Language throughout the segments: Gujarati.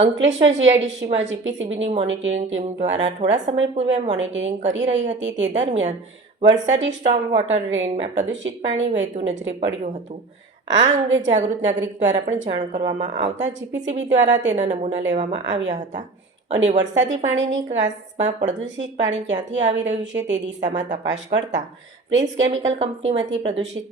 અંકલેશ્વર જીઆઈડીસીમાં જીપીસીબીની મોનિટરિંગ ટીમ દ્વારા થોડા સમય પૂર્વે મોનિટરિંગ કરી રહી હતી તે દરમિયાન વરસાદી સ્ટોર્મ વોટર ડ્રેઇનમાં પ્રદૂષિત પાણી વહેતું નજરે પડ્યું હતું। આ અંગે જાગૃત નાગરિક દ્વારા પણ જાણ કરવામાં આવતા જીપીસીબી દ્વારા તેના નમૂના લેવામાં આવ્યા હતા અને વરસાદી પાણીની ક્લાસમાં પ્રદૂષિત પાણી ક્યાંથી આવી રહ્યું છે તે દિશામાં તપાસ કરતા પ્રિન્સ કેમિકલ કંપનીમાંથી પ્રદૂષિત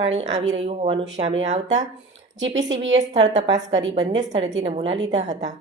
પાણી આવી રહ્યું હોવાનું સામે આવતા જીપીસીબીએ સ્થળ તપાસ કરી બંને સ્થળેથી નમૂના લીધા હતા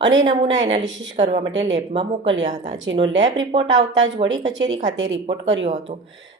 અને નમૂના એનાલિસિસ કરવા માટે લેબમાં મોકલ્યા હતા, જેનો લેબ રિપોર્ટ આવતા જ વડી કચેરી ખાતે રિપોર્ટ કર્યો હતો।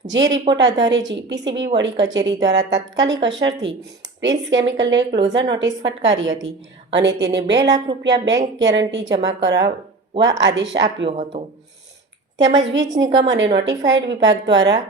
જે રિપોર્ટ આધારે જીપીસીબી વડી કચેરી દ્વારા તાત્કાલિક અસરથી પ્રિન્સ કેમિકલને ક્લોઝર નોટિસ ફટકારી હતી અને તેને 2 લાખ રૂપિયા બેંક ગેરંટી જમા કરાવવા આદેશ આપ્યો હતો। તેમજ વીજ નિગમ અને નોટિફાઈડ વિભાગ દ્વારા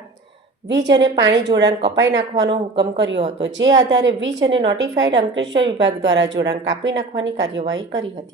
વીજ અને પાણી જોડાણ કપાઈ નાખવાનો હુકમ કર્યો હતો, જે આધારે વીજ અને નોટિફાઈડ અંકલેશ્વર વિભાગ દ્વારા જોડાણ કાપી નાખવાની કાર્યવાહી કરી હતી।